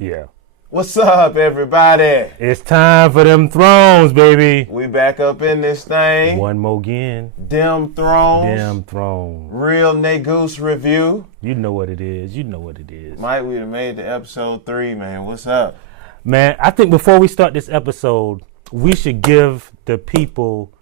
Yeah. What's up, everybody? It's time for them thrones, baby. We back up in this thing. One more again. Them thrones. Them thrones. Real Negus review. You know what it is. You know what it is. Mike, we done made to episode 3, man. What's up? Man, I think before we start this episode, we should give the people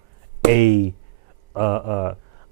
a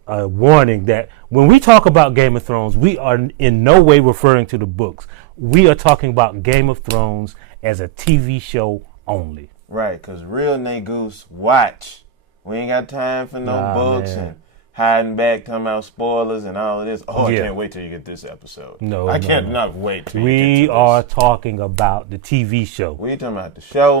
warning that when we talk about Game of Thrones, we are in no way referring to the books. We are talking about Game of Thrones as a TV show only. Right, because real Negus watch. We ain't got time for no books and hiding back, talking about spoilers and all of this. Oh, I can't wait till you get this episode. I cannot wait till you get to this. We are talking about the TV show. We talking about the show,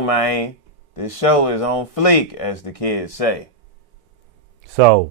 man. This show is on fleek, as the kids say. So,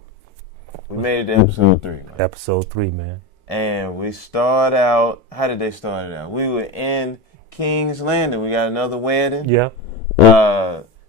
we made it to episode 3, man. Episode 3, man. And we start out, how did they start it out? We were in King's Landing. We got another wedding. Yeah.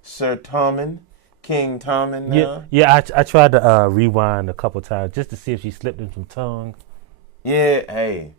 Sir Tommen, King Tommen now. Yeah, I tried to rewind a couple times just to see if she slipped him some tongue. Yeah, hey,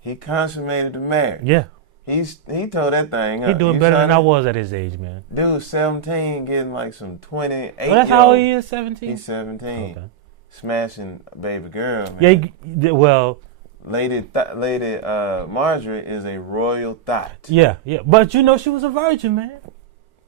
he consummated the marriage. Yeah. He told that thing up. He doing better than I was at his age, man. Dude, 17, getting like some 28. Well, that's how old he is, 17? He's 17. Okay. Smashing a baby girl, man. Yeah, well... Lady Marjorie is a royal thought. Yeah. But you know she was a virgin, man.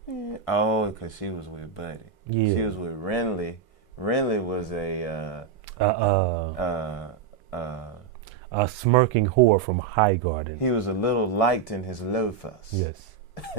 Yeah. Oh, because she was with Buddy. Yeah. She was with Renly. Renly was a smirking whore from Highgarden. He was a little light in his loafers. Yes.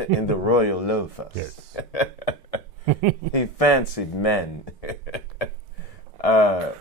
In the royal loafers. Yes. He fancied men.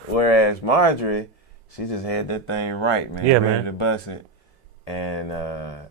Whereas Marjorie, she just had that thing right, man. Yeah, ready to bust it. And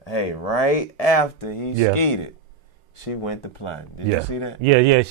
hey, right after he skeeted, she went to plotting. Did you see that? Yeah.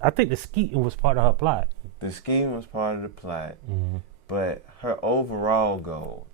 I think the skeeting was part of her plot. The scheme was part of the plot, Mm-hmm. but her overall goal,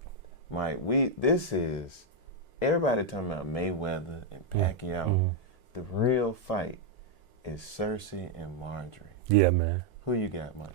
Mike, this is everybody talking about Mayweather and Pacquiao. Mm-hmm. The real fight is Cersei and Marjorie. Yeah, man. Who you got, Mike?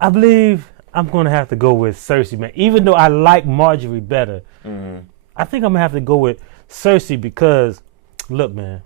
I believe I'm going to have to go with Cersei, man. Even though I like Marjorie better, I think I'm going to have to go with Cersei because, look, man,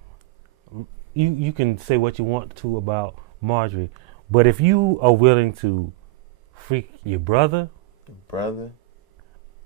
you can say what you want to about Marjorie, but if you are willing to freak your brother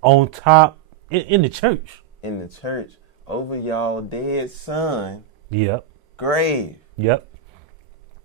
on top in the church. In the church, over y'all dead son. Yep. Grave. Yep.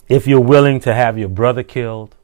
If you're willing to have your brother killed.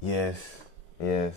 Yes. Don't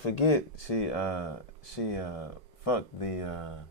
forget she fucked the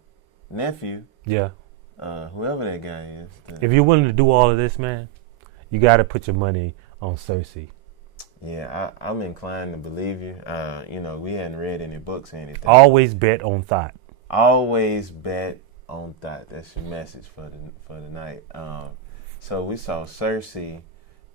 nephew. Yeah. Whoever that guy is. If you're willing to do all of this, man, you got to put your money on Cersei. Yeah, I'm inclined to believe you. We hadn't read any books or anything. Always bet on thought. Always bet on thought. That's your message for the night. So we saw Cersei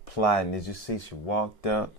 plotting. Did you see she walked up?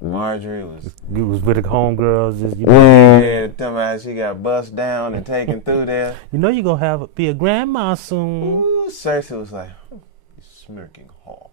Marjorie was with the homegirls. Yeah, talking about she got bust down and taken through there. You know you're going to be a grandma soon. Ooh, Cersei was like, smirking whore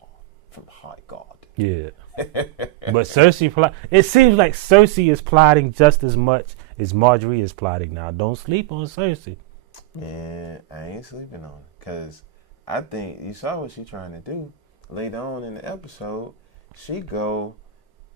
from Highgarden. Yeah. But Cersei, it seems like Cersei is plotting just as much as Marjorie is plotting now. Don't sleep on Cersei. Yeah, I ain't sleeping on her. Because I think you saw what she trying to do. Later on in the episode, she go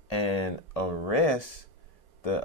and arrest the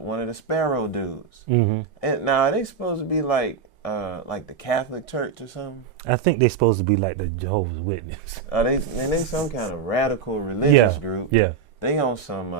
one of the Sparrow dudes. Mm-hmm. And now are they supposed to be like the Catholic Church or something? I think they're supposed to be like the Jehovah's Witness. Are they some kind of radical religious group? Yeah. They on some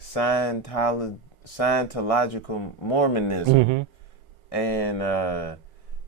Scientological Mormonism. Mm-hmm. And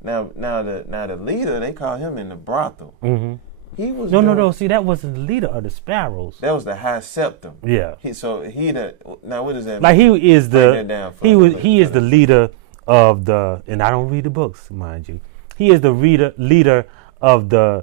now the leader, they call him in the brothel. Mm-hmm. He was no. See, that wasn't the leader of the Sparrows. That was the High Septum. Yeah. Now what does that mean? Like he is the leader of the, and I don't read the books, mind you. He is the leader of the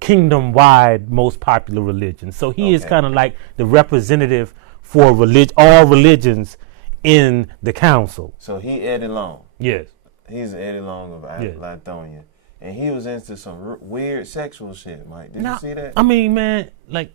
kingdom-wide most popular religion. So he is kind of like the representative for all religions in the council. So he Eddie Long. Yes. He's Eddie Long of Lithonia. And he was into some weird sexual shit, Mike. Did you see that? I mean, man, like,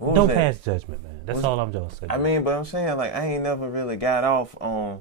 Don't pass judgment, man. That's all I'm just saying. I mean, but I'm saying, like, I ain't never really got off on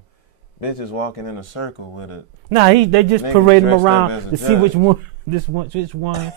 bitches walking in a circle with a... Nah, they just parade him around to see which one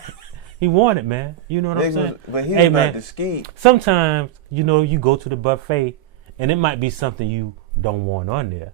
he wanted, man. You know what I'm saying? But he was about to ski. Sometimes, you know, you go to the buffet, and it might be something you don't want on there.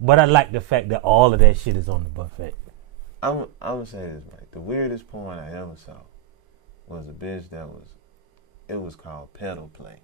But I like the fact that all of that shit is on the buffet. I'm going to say this, right? The weirdest porn I ever saw was a bitch it was called pedal play.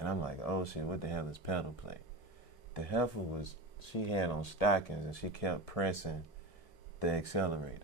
And I'm like, oh shit, what the hell is pedal play? The heifer she had on stockings and she kept pressing the accelerator.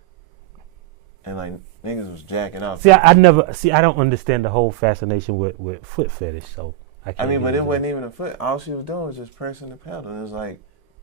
And like, niggas was jacking off. I don't understand the whole fascination with foot fetish, so I mean, but it wasn't even a foot. All she was doing was just pressing the pedal. It was like,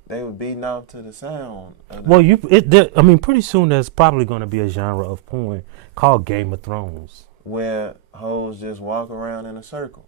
they were beating off to the sound. Pretty soon there's probably going to be a genre of porn called Game of Thrones, where hoes just walk around in a circle,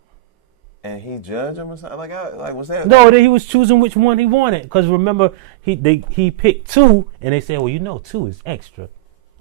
and he judged them or something. Like was that? No, he was choosing which one he wanted. Because remember, he picked two, and they said, well, you know, 2 is extra.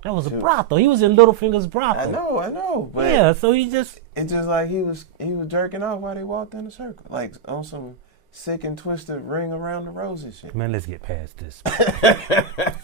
That was a brothel. He was in Littlefinger's brothel. I know. But yeah, so it's just like he was jerking off while they walked in a circle, like on some sick and twisted ring around the rosy shit. Man, let's get past this.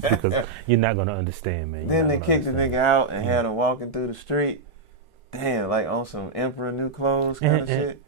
Because you're not going to understand, man. Then they kicked the nigga out and had him walking through the street. Damn, like on some Emperor New Clothes kind of shit.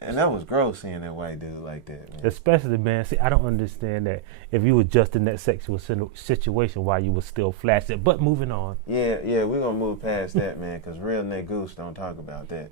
And that was gross seeing that white dude like that, man. Especially, man, see, I don't understand that if you were just in that sexual situation while you were still flaccid. But moving on. Yeah, we're going to move past that, man, because real Negus don't talk about that.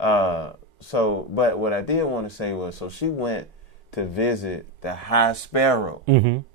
But what I did want to say was, so she went to visit the High Sparrow,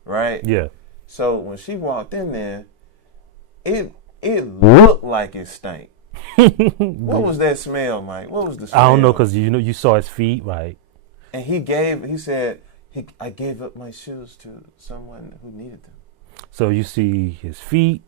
right? Yeah. So when she walked in there, it looked like it stank. What was that smell, Mike? What was the smell? I don't know, because you saw his feet, right? And he said, I gave up my shoes to someone who needed them. So you see his feet,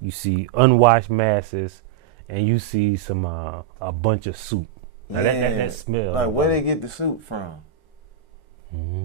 you see unwashed masses, and you see some a bunch of soup. Now that smell. Like, where they get the soup from?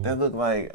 That looked like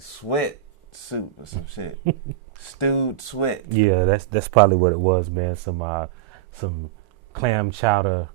sweat soup or some shit. Stewed sweat. Yeah, that's probably what it was, man. Some clam chowder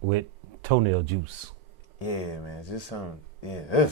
with toenail juice. Yeah, man. Just some. Yeah.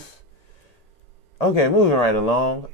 Okay, moving right along.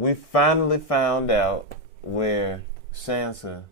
We finally found out where Sansa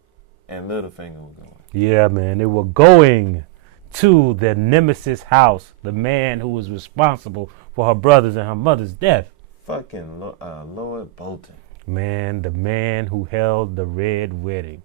and Littlefinger were going. Yeah, man. They were going to their nemesis house, the man who was responsible for her brother's and her mother's death. Fucking Lord Bolton. Man, the man who held the red wedding.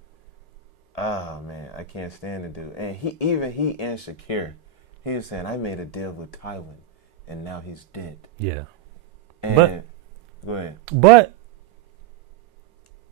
Oh, man, I can't stand the dude. And he insecure. He was saying, I made a deal with Tywin, and now he's dead. Yeah. Go ahead. But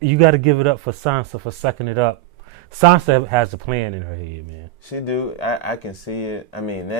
you got to give it up for Sansa for sucking it up. Sansa has a plan in her head, man. She do. I can see it. I mean,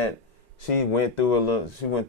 she went through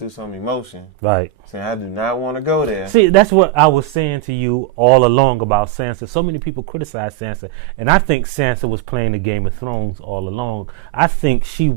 some emotion. Right. Saying, I do not want to go there. See, that's what I was saying to you all along about Sansa. So many people criticize Sansa, and I think Sansa was playing the Game of Thrones all along. I think she's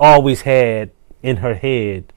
always had in her head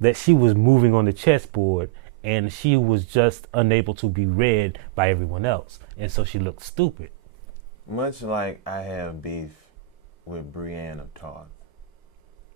that she was moving on the chessboard, and she was just unable to be read by everyone else, and so she looked stupid. Much like I have beef with Brienne of Tarth,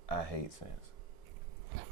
I hate Sansa.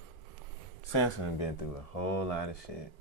Sansa done been through a whole lot of shit,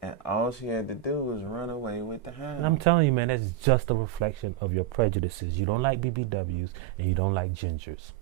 and all she had to do was run away with the hound. And I'm telling you, man, that's just a reflection of your prejudices. You don't like BBWs, and you don't like gingers.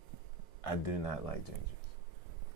I do not like gingers,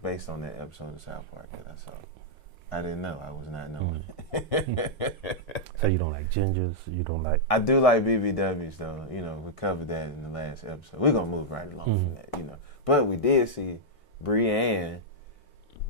based on that episode of South Park that I saw. I didn't know. I was not knowing. So you don't like gingers? You don't like... I do like BBWs, though. You know, we covered that in the last episode. We're going to move right along from that, you know. But we did see Brienne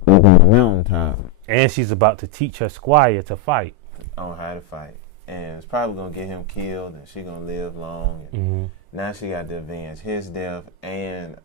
up on the mountaintop. And she's about to teach her squire to fight. On how to fight. And it's probably going to get him killed, and she's going to live long. And now she got to avenge his death and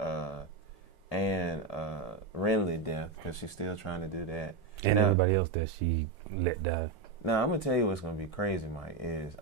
Renly's death, because she's still trying to do that. And everybody else that she let die. Now, I'm going to tell you what's going to be crazy, Mike, is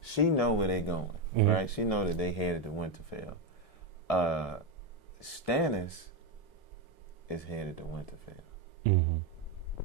she know where they going, right? She know that they headed to Winterfell. Stannis is headed to Winterfell.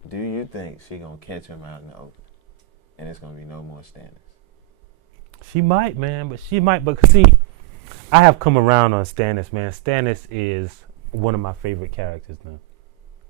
Do you think she going to catch him out in the open? And it's going to be no more Stannis? She might, man, but see, I have come around on Stannis, man. Stannis is one of my favorite characters now.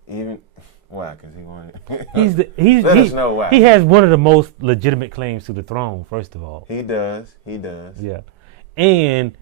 Even why? Because he wanted. Let us know why. He has one of the most legitimate claims to the throne. First of all, he does. He does. Yeah, and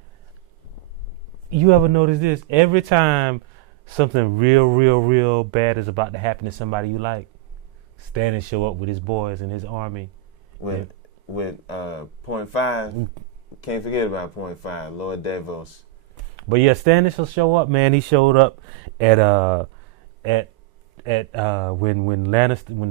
you ever notice this? Every time something real bad is about to happen to somebody you like, Stannis show up with his boys and his army. With point five. Can't forget about point five, Lord Davos. But yeah, Stannis will show up, man. He showed up at when the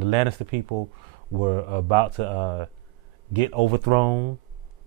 Lannister people were about to get overthrown,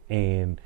and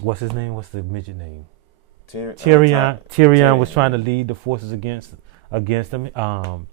what's his name? What's the midget name? Tyrion was trying to lead the forces against him.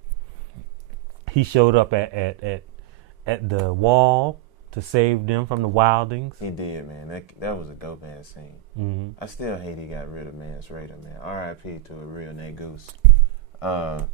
He showed up at the wall to save them from the wildings. He did, man. That was a dope ass scene. Mm-hmm. I still hate he got rid of Mance Rayder, man. R.I.P. to a real Negus. Now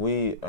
it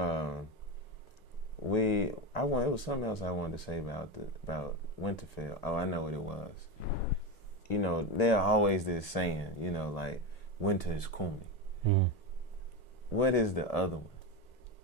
was something else I wanted to say about Winterfell. Oh, I know what it was. You know, they're always this saying, you know, like winter is coming. Mm-hmm. What is the other one?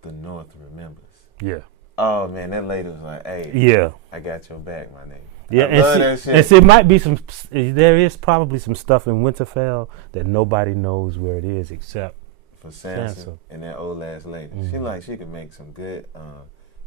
The North remembers. Yeah. Oh man, that lady was like, "Hey, yeah, I got your back, my nigga." Yeah, and see, it might be some. There is probably some stuff in Winterfell that nobody knows where it is except for Sansa and that old ass lady. Mm-hmm. She could make some good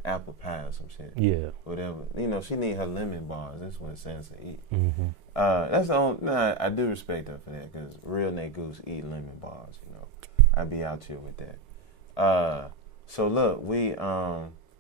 apple pie or some shit. Yeah, whatever. You know, she need her lemon bars. That's what Sansa eat. Mm-hmm. That's the only. Nah, I do respect her for that because real Negus eat lemon bars. You know, I be out here with that. So look, we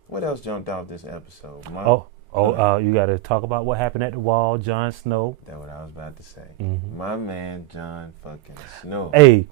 what else jumped out this episode? You got to talk about what happened at the wall, Jon Snow. That's what I was about to say. Mm-hmm. My man, Jon fucking Snow. Hey,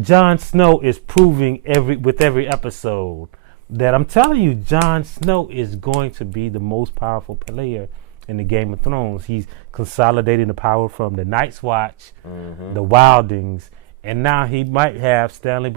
Jon Snow is proving with every episode that I'm telling you, Jon Snow is going to be the most powerful player in the Game of Thrones. He's consolidating the power from the Night's Watch, the Wildings, and now he might have Stannis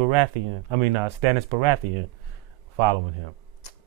Baratheon following him.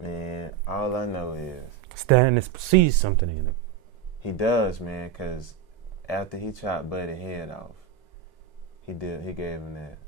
Man, all I know is Stannis sees something in him. He does, man, because after he chopped Buddy's head off, he gave him that.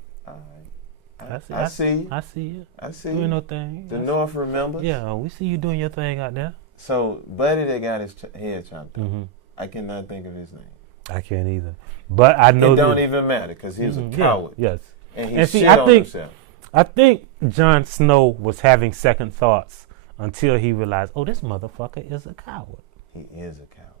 I see you. Doing no thing. The North remembers. Yeah, we see you doing your thing out there. So, Buddy that got his head chopped off, I cannot think of his name. I can't either. But I know it don't even matter because he's a coward. Yes. And he shit on himself. I think Jon Snow was having second thoughts until he realized, oh, this motherfucker is a coward. He is a coward.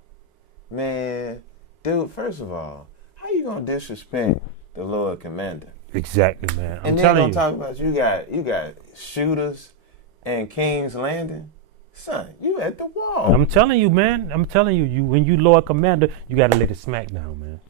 Man, dude, first of all, how you going to disrespect the Lord Commander? Exactly, man. And then going to talk about you got shooters and King's Landing? Son, you at the wall. I'm telling you, man. You when you Lord Commander, you got to lay the smack down, man.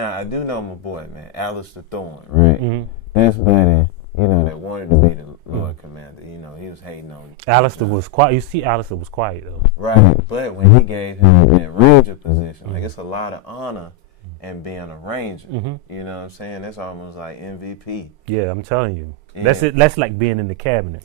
I do know my boy, man, Alistair Thorne, right? Mm-hmm. That's Buddy, you know, that wanted to be the Lord Commander. You know, he was hating on Alistair was quiet. You see, Alistair was quiet, though. Right. But when he gave him that ranger position, like, it's a lot of honor in being a ranger. Mm-hmm. You know what I'm saying? That's almost like MVP. Yeah, I'm telling you. And that's like being in the cabinet.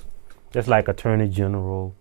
That's like Attorney General.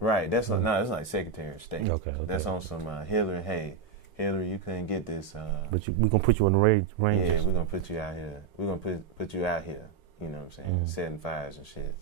Right. That's it's like Secretary of State. Okay. That's on some Hillary. Hey, Hillary, you couldn't get this. But we're going to put you on the Rangers. Yeah, we're going to put you out here. We're going to put you out here, you know what I'm saying, setting fires and shit,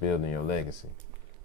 building your legacy.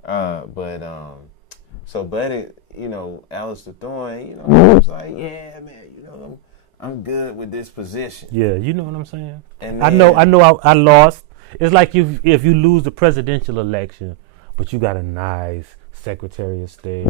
So Buddy, you know, Alistair Thorne, you know, he was like, yeah, man, you know, I'm good with this position. Yeah, you know what I'm saying? And then, I know I lost. It's like if you lose the presidential election, but you got a nice Secretary of State,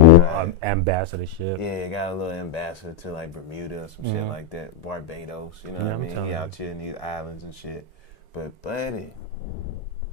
ambassadorship. Yeah, you got a little ambassador to like Bermuda or some shit like that, Barbados. You know what I mean? He out here in these islands and shit. But Buddy,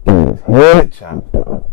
his head chopped off.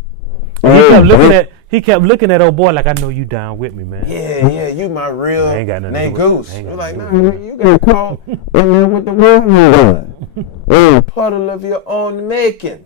He kept looking at old boy like, I know you down with me, man. Yeah, you my real Negus. We're like, nah, you got caught in there with the wrong puddle of your own making.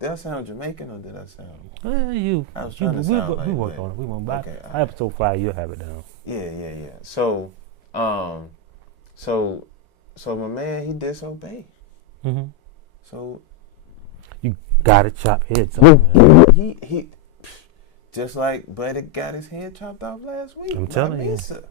Did I sound Jamaican or did I sound? We work on it. We won't buy. Okay, episode 5, you'll have it down. Yeah. So, so my man, he disobeyed. Mm-hmm. So you gotta chop heads off, man. Just like Buddy got his head chopped off last week. I'm telling you. Misa.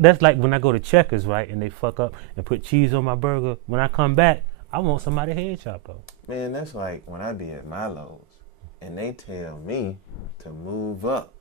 That's like when I go to Checkers, right, and they fuck up and put cheese on my burger. When I come back, I want somebody's head chopped off. Man, that's like when I be at Milo's and they tell me to move up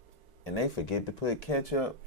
and they forget to put ketchup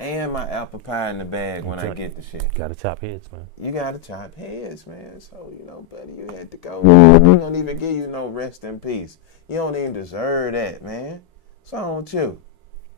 and my apple pie in the bag when I get the shit. Gotta chop heads, man. You gotta chop heads, man. So, buddy, you had to go. We don't even give you no rest in peace. You don't even deserve that, man. So don't you.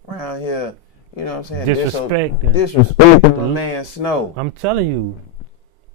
Around here, you know what I'm saying? Disrespecting my man Snow. I'm telling you,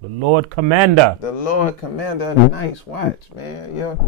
the Lord Commander. The Lord Commander of the Night's Watch, man. Your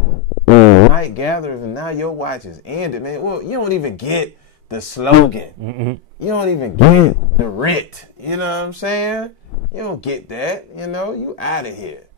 night gatherers, and now your watch is ended, man. Well, you don't even get the slogan. Mm-mm. You don't even get the writ. You know what I'm saying? You don't get that. You out of here.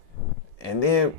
And then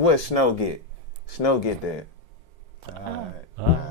what Snow get? Snow get that. All right.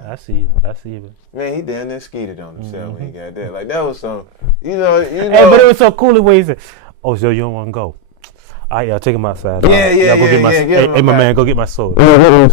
I see you. Man, he damn near skeeted on himself when he got that. Like, that was some, you know. Hey, but it was so cool the way he said, "Oh, so you don't want to go? All right, y'all take him outside. Yeah. Hey, my man, go get my sword. I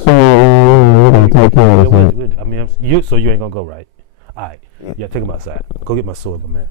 mean, so you ain't gonna go, right? All right, yeah, take him outside. Go get my sword, my man.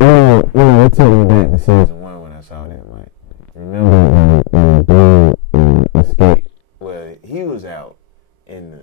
I took him back to season 1 when I saw that, right? Remember when escape? Well, he was out in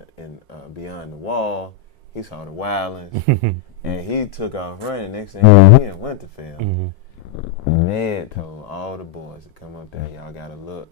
beyond the wall. He saw the wildlings, and he took off running. Next thing he in Winterfell. And Ned told all the boys to come up there. Y'all gotta look.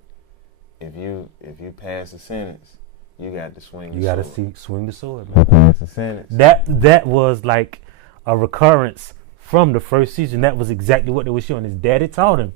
If you pass the sentence, you got to swing. You gotta swing the sword, man. Pass the sentence. That was like a recurrence from the first season. That was exactly what they were showing. His daddy taught him.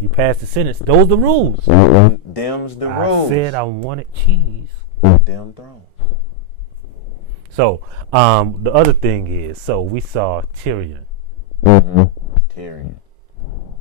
You pass the sentence. Those the rules. Them's the rules. I said I wanted cheese. Them thrones. So, the other thing is, we saw Tyrion. Tyrion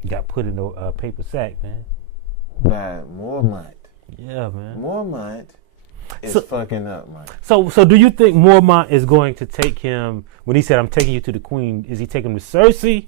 got put in a paper sack, man. By Mormont. Yeah, man. Mormont is fucking up, man. So do you think Mormont is going to take him, when he said, "I'm taking you to the queen," is he taking him to Cersei?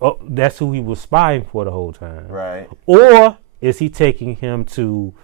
Oh, that's who he was spying for the whole time. Right. Or is he taking him to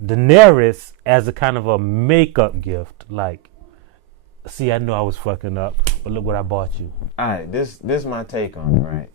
Daenerys as a kind of a makeup gift? Like, see, I know I was fucking up, but look what I bought you. All right, this is my take on it, right?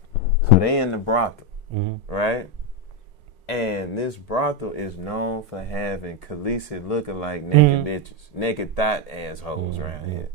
So they in the brothel, right? And this brothel is known for having Khaleesi looking like naked bitches, naked thought assholes around here.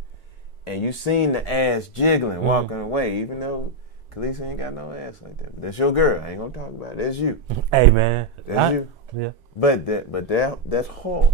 And you seen the ass jiggling, walking away, even though Khaleesi ain't got no ass like that. But that's your girl. I ain't gonna talk about it. That's you. Hey, man. That's you. Yeah. But that's whore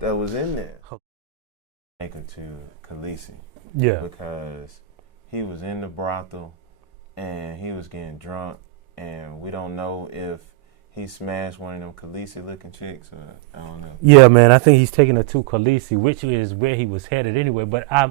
that was in there. Taken to Khaleesi. Yeah. Because he was in the brothel and he was getting drunk, and we don't know if he smashed one of them Khaleesi looking chicks, or I don't know. Yeah, man, I think he's taking her to Khaleesi, which is where he was headed anyway. But I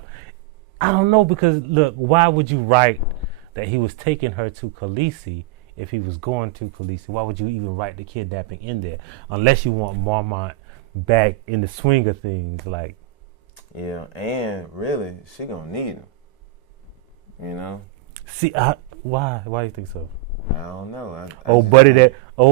don't know, because look, why would you write that he was taking her to Khaleesi if he was going to Khaleesi? Why would you even write the kidnapping in there? Unless you want Mormont back in the swing of things, like. Yeah, and really, she gonna need him. You know. See, why? Why do you think so? I don't know.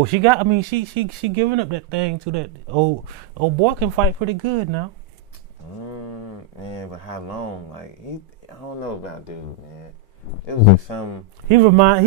She giving up that thing to that old boy can fight pretty good now. Man, but how long? Like, I don't know about dude, man. It was like some. He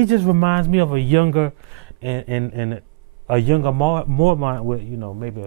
just reminds me of a younger, and a younger Mormont with maybe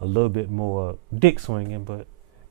a little bit more dick swinging, but.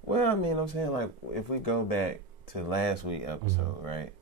Well, I mean, I'm saying, like, if we go back to last week's episode, right?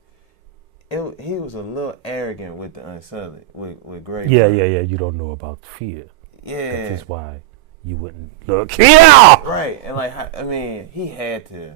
He was a little arrogant with the Unsullied, with Grey. Yeah. You don't know about fear. Yeah. That's why you wouldn't look here. Right, and like, I mean, he had to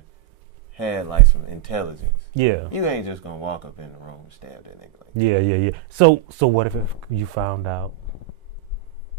have like some intelligence. Yeah. You ain't just gonna walk up in the room and stab that nigga like that. Yeah. So what if you found out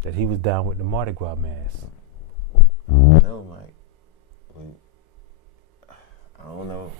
that he was down with the Mardi Gras mask? No, Mike. I don't know.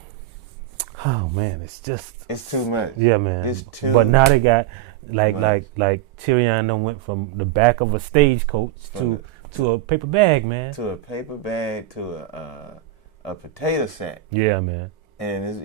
Oh man, it's too much. Yeah, man. It's too. But now they got like Tyrion done went from the back of a stagecoach to a paper bag, man. To a paper bag, to a potato sack. Yeah, man. And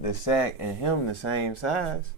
the sack and him the same size,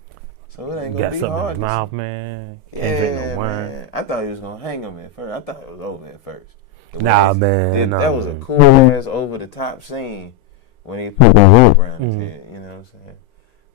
so it ain't gonna got be something hard. In his mouth, man. Yeah, can't drink no wine. Man. I thought he was gonna hang him at first. I thought it was over at first. Nah, man. That was a cool ass over the top scene when he put the rope around his head. You know what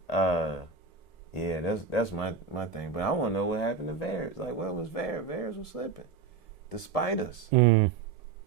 I'm saying? Yeah, that's my thing. But I want to know what happened to Varys. Like, where was Varys? Varys was slipping. The spiders.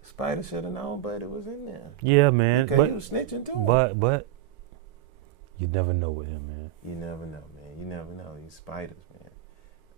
Spider should have known, but it was in there. Yeah, man. Because he was snitching too. But you never know with him, man. You never know, man. You never know. These spiders,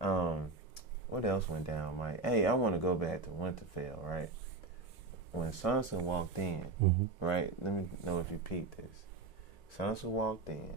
man. What else went down, Mike? Hey, I want to go back to Winterfell, right? When Sansa walked in, right? Let me know if you peeped this. Sansa walked in.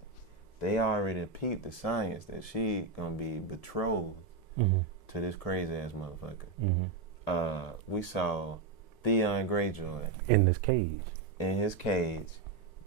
They already peeped the science that she gonna be betrothed to this crazy ass motherfucker. We saw Theon Greyjoy in this cage. In his cage,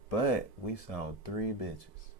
but we saw 3 bitches.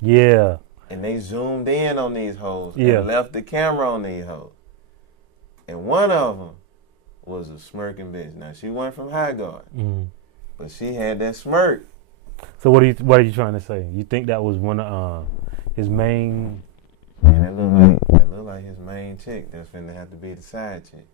Yeah. And they zoomed in on these hoes and left the camera on these hoes. And one of them was a smirking bitch. Now, she went from Highgarden, but she had that smirk. So what are you trying to say? You think that was one of his main... Man, that look like his main chick. That's finna have to be the side chick.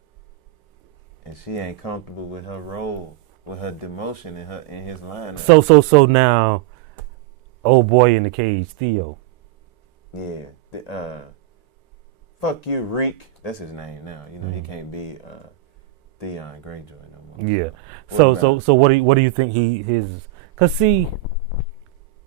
And she ain't comfortable with her role, with her demotion in his lineup. So now, old boy in the cage, Theo. Yeah. Fuck you, Reek. That's his name now. You know, he can't be Theon Greyjoy no more. Yeah. So what do you think his? Cause see,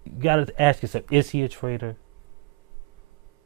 you gotta ask yourself: is he a traitor?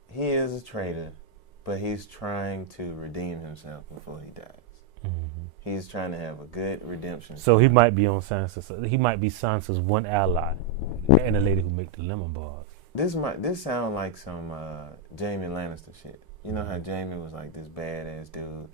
He is a traitor, but he's trying to redeem himself before he dies. He's trying to have a good redemption. So he might be on Sansa. He might be Sansa's one ally, and the lady who make the lemon bars. This sound like some Jaime Lannister shit. You know how Jaime was like this badass dude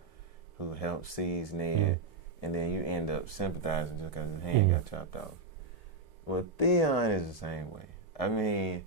who helped seize Ned, and then you end up sympathizing just because his hand got chopped off. Well, Theon is the same way. I mean,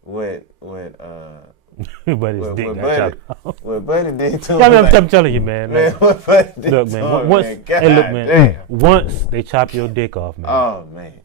what but his dick got chopped off. What Buddy did to him. Yeah, I'm telling you, man. What Buddy did look, to man. him, Once, man. God hey, look, man. damn. Once they chop your dick off, man. Oh man.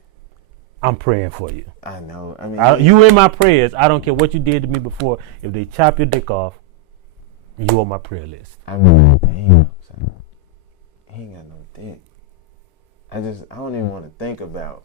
I'm praying for you. I know. I mean, you in my prayers. I don't care what you did to me before. If they chop your dick off, you on my prayer list. I mean, damn, son. He ain't got no dick. I don't even want to think about.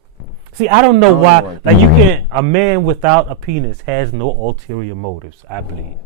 See, I don't know why. Like, you can't. A man without a penis has no ulterior motives, I believe.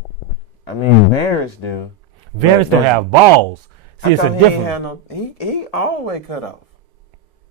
I mean, Varys do. Varys don't have balls. See, it's a difference. He always cut off.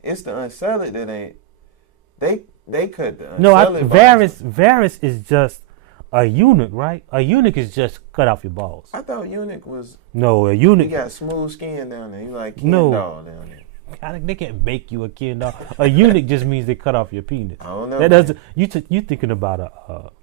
It's the Unsoiled that ain't. They cut the Unsoiled. Varys is just a eunuch, right? A eunuch is just cut off your balls. I thought eunuch was. No, a eunuch. He got smooth skin down there. He like Ken doll down there. They can't make you a Ken doll. A eunuch just means they cut off your penis. I don't know. That doesn't. You thinking about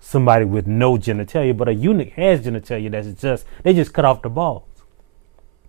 somebody with no genitalia, but a eunuch has genitalia. They just cut off the balls.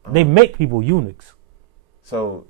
They make people eunuchs. So,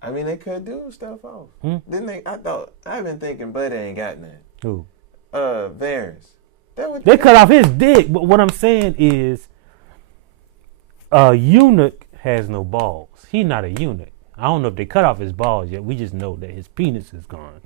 I mean, they could do stuff off. Didn't they? I've been thinking Buddy ain't got nothing. Who? Varys. They cut off his dick, but what I'm saying is, a eunuch has no balls. He's not a eunuch. I don't know if they cut off his balls yet. We just know that his penis is gone.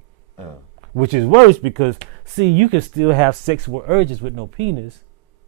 Which is worse because, see, you can still have sexual urges with no penis.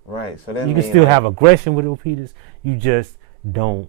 Right. So that you can still have aggression with no penis. You just don't.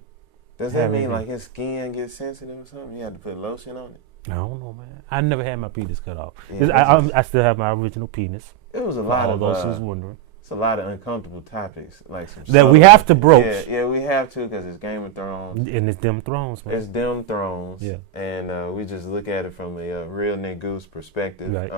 Does that mean like his skin gets sensitive or something? You have to put lotion on it? I don't know, man. I never had my penis cut off. I still have my original penis. It was a lot of those who's wondering. It's a lot of uncomfortable topics, like some that we have to broach. Yeah, we have to because it's Game of Thrones. And it's them thrones, man. It's them thrones. Yeah. And we just look at it from a real Negus perspective. Right.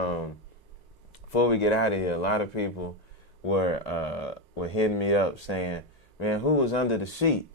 Before we get out of here, a lot of people were hitting me up saying, "Man, who was under the sheet?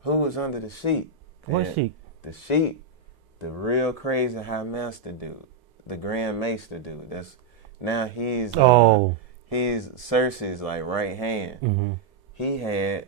Who was under the sheet?" What sheet? The sheet, the real crazy High Master dude, the Grand Maester dude. He's he's Cersei's like right hand. He had.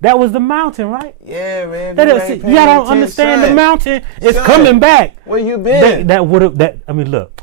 That was the mountain, right? Yeah, man. You don't understand. The mountain is coming back. Where you been? I mean, look,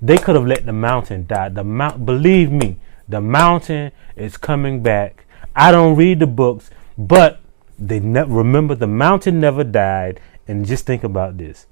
they could have let the mountain die. Believe me, the mountain is coming back. I don't read the books, but remember the mountain never died. And just think about this: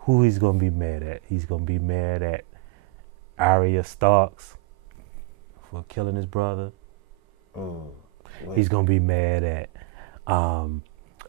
who he's gonna be mad at? He's gonna be mad at Arya Starks for killing his brother. Ooh. He's gonna be mad at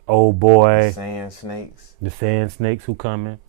Old boy. The sand snakes who coming.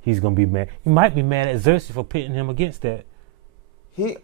He's gonna be mad. He might be mad at Cersei for pitting him against that.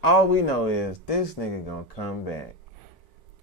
All we know is this nigga gonna come back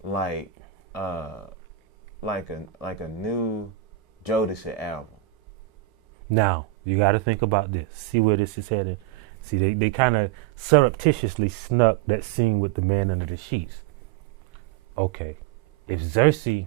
like a new Jodeci album. Now you got to think about this. See where this is headed. See, they kind of surreptitiously snuck that scene with the man under the sheets. Okay, if Cersei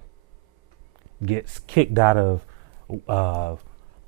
gets kicked out of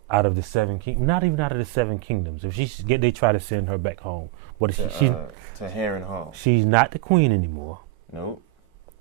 the Seven Kingdoms, not even out of the Seven Kingdoms, if they try to send her back home. What is she? To Harrenhal. She's not the queen anymore. Nope.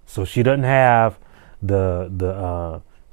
So she doesn't have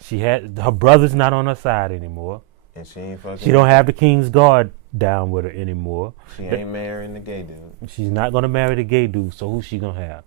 she had her brother's not on her side anymore. And she ain't fucking. She don't have the king's guard down with her anymore. She ain't marrying the gay dude. She's not gonna marry the gay dude. So who's she gonna have?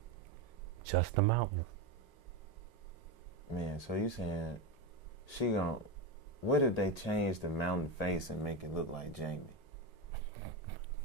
Just the mountain. Man, so you saying she gonna? What if they change the mountain face and make it look like Jamie?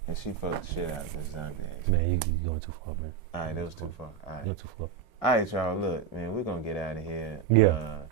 And she fucked the shit out of this zombie ass. Man, you going too far, man. All right, that was too far. All right. You're too far. All right, y'all. Look, man, we're gonna get out of here. Yeah.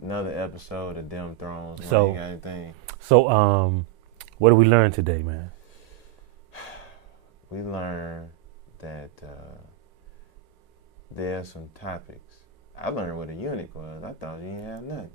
Another episode of Dem Thrones. Man, So, you got anything? So, what did we learn today, man? We learned that there are some topics. I learned what a eunuch was. I thought you didn't have nothing.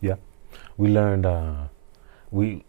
Yeah, we learned. We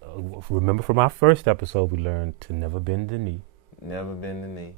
remember from our first episode, we learned to never bend the knee. Never bend the knee.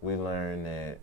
We learned that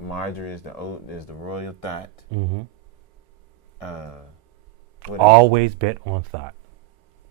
Marjorie is the royal thought. Mm-hmm. Always bet on thought.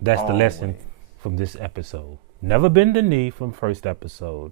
That's the lesson from this episode. Never bend the knee from first episode.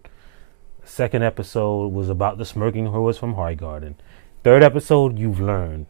Second episode was about the smirking horse from Highgarden. Third episode, you've learned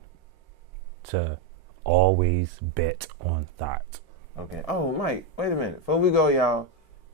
to always bet on thought. Okay. Oh, Mike, wait a minute. Before we go, y'all,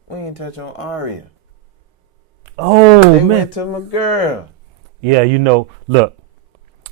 we ain't touch on Arya. Oh, they man. went to my girl. Yeah, look.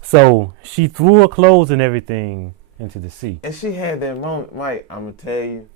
So she threw her clothes and everything into the sea. And she had that moment. Mike, I'm going to tell you,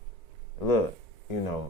look,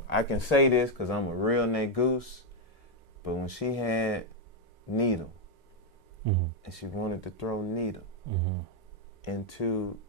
I can say this because I'm a real Negus, but when she had Needle, mm-hmm. and she wanted to throw Needle mm-hmm. into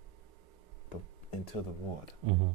the water, mm-hmm.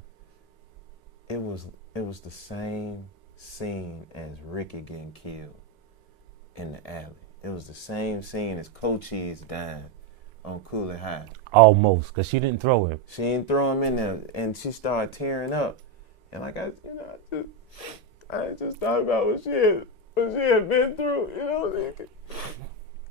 it was the same scene as Ricky getting killed in the alley. It was the same scene as Cochise dying on Cooler High. Almost, because she didn't throw him. She didn't throw him in there, and she started tearing up. And like I just thought about what she had been through.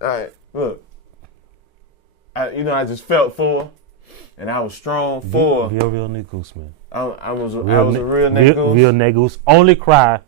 All right, look. I just felt for her, and I was strong for her. Be a real Negus, man. I was a real Negus. Real Negus. Only cry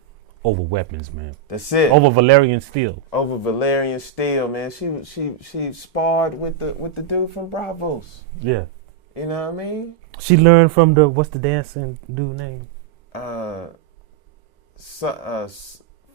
over weapons, man. That's it. Over Valyrian steel. Over Valyrian steel, man. She sparred with the dude from Bravos. Yeah. You know what I mean? She learned from what's the dancing dude name?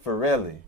Ferrelli.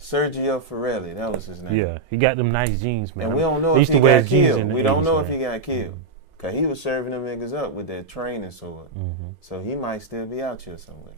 Sergio Ferrelli, that was his name. Yeah, he got them nice jeans, man. And we don't know if he got killed. We don't know if he got killed. Because he was serving them niggas up with that training sword. Mm-hmm. So he might still be out here somewhere.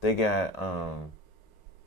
They got,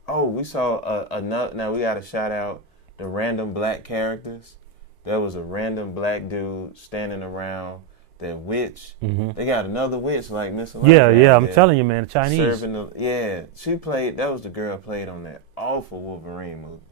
we saw another, now we got to shout out the random black characters. There was a random black dude standing around that witch. Mm-hmm. They got another witch like Miss Yeah, I'm telling you, man, the Chinese. She played, that was the girl played on that awful Wolverine movie.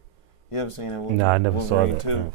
You ever seen that movie? No, I never Wolverine saw that.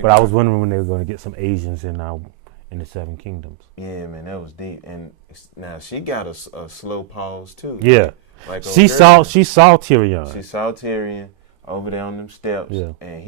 But I was wondering when they were going to get some Asians in the Seven Kingdoms. Yeah, man, that was deep. And now she got a slow pause too. Yeah, like she saw Tyrion. She saw Tyrion over there on them steps. Yeah, and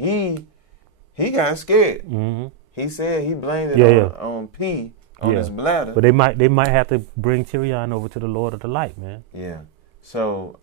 he got scared. Mm-hmm. He said he blamed it on pee on his bladder. But they might have to bring Tyrion over to the Lord of the Light, man. Yeah. So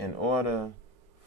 in order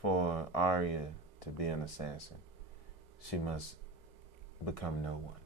for Arya to be an assassin, she must become no one.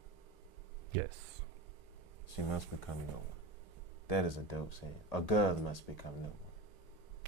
Yes. She must become no one. That is a dope scene. A girl must become no one.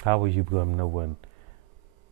How will you become no one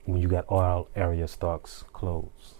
when you got all Arya Stark's clothes?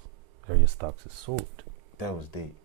Arya Stark's sword. That was deep.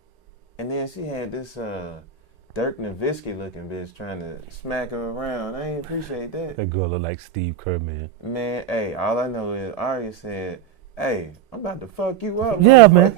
And then she had this Dirk Nowitzki looking bitch trying to smack her around. I ain't appreciate that. That girl look like Steve Kerr, man. Man, hey, all I know is Arya said, Hey, I'm about to fuck you up. Yeah, man.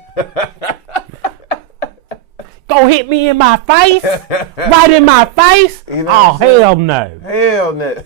Go hit me in my face? Right in my face? You know Oh, hell no. Hell no.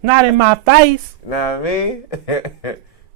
Not in my face. Know what I mean?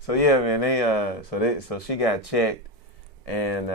So yeah, man, so she got checked and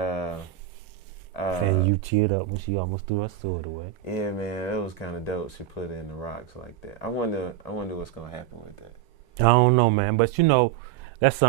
you cheered up when she almost threw her sword away. Yeah, man, it was kind of dope. She put it in the rocks like that. I wonder what's gonna happen with that. I don't know, man, but you know, that's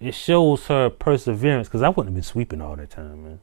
it shows her perseverance. Cause I wouldn't have been sweeping all that time, man.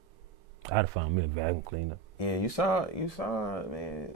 I'd have found me a vacuum cleaner. Yeah, you saw, man.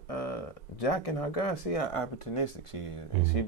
Jack and her girl, see how opportunistic she is. And she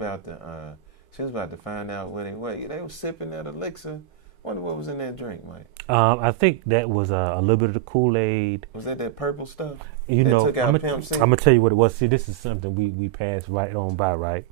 was about to find out what they were sipping that elixir. Wonder what was in that drink, Mike. I think that was a little bit of the Kool-Aid. Was that purple stuff? You know, took out Pimp C? I'm gonna tell you what it was. See, this is something we passed right on by, right?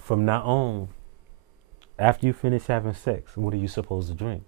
From now on, after you finish having sex, what are you supposed to drink?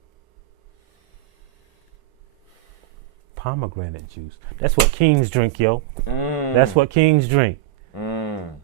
Pomegranate juice. That's what kings drink, yo. That's what kings drink.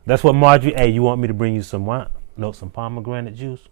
That's what Marjorie. Hey, you want me to bring you some wine? No, some pomegranate juice.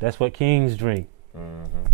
That's what kings drink.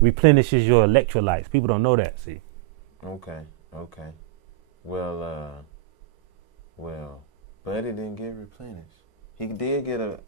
Replenishes your electrolytes. People don't know that. See. Okay. Well, Buddy didn't get replenished. He did get a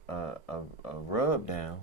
rub down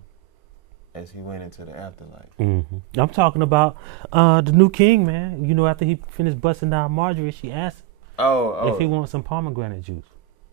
as he went into the afterlife. I'm talking about the new king, man. You know, after he finished busting down Marjorie, she asked if he wants some pomegranate juice.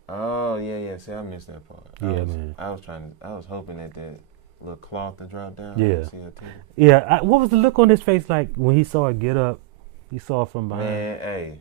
Oh, yeah. See, I missed that part. Man. I was hoping that little cloth to drop down. Yeah. Yeah. What was the look on his face like when he saw her get up? He saw her from behind. Man, hey,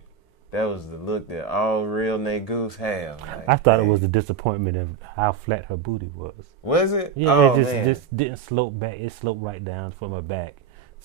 that was the look that all real Negus have. Like, I thought it was the disappointment of how flat her booty was. Was it? Yeah, it just didn't slope back. It sloped right down from her back.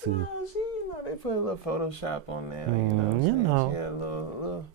No, they put a little Photoshop on there. You know. She had a little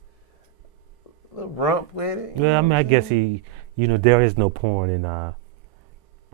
rump with it. Well, I mean, I guess there is no porn in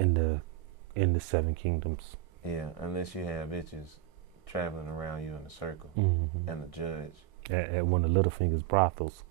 the Seven Kingdoms. Yeah, unless you have bitches traveling around you in a circle and a judge. At one of Littlefinger's brothels.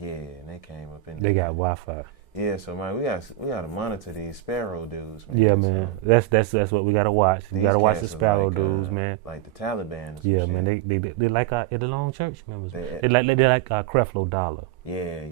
Yeah, and they came up in. They got Wi-Fi. Yeah, so man, we got to monitor these Sparrow dudes, man. Yeah, man, so that's what we gotta watch. We gotta watch the Sparrow dudes, man. Like the Taliban. Yeah, man, they like they're the Long Church members. They like Creflo Dollar. Yeah.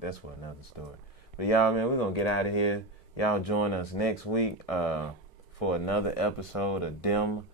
That's for another story. But y'all, man, we're gonna get out of here. Y'all join us next week for another episode of Dim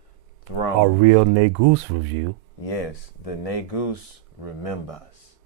Throne. A real Negus review. Yes, the Negus remembers.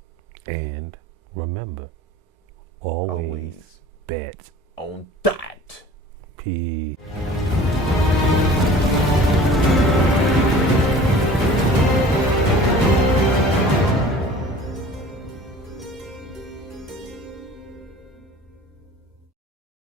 And remember, always bet on that. Peace.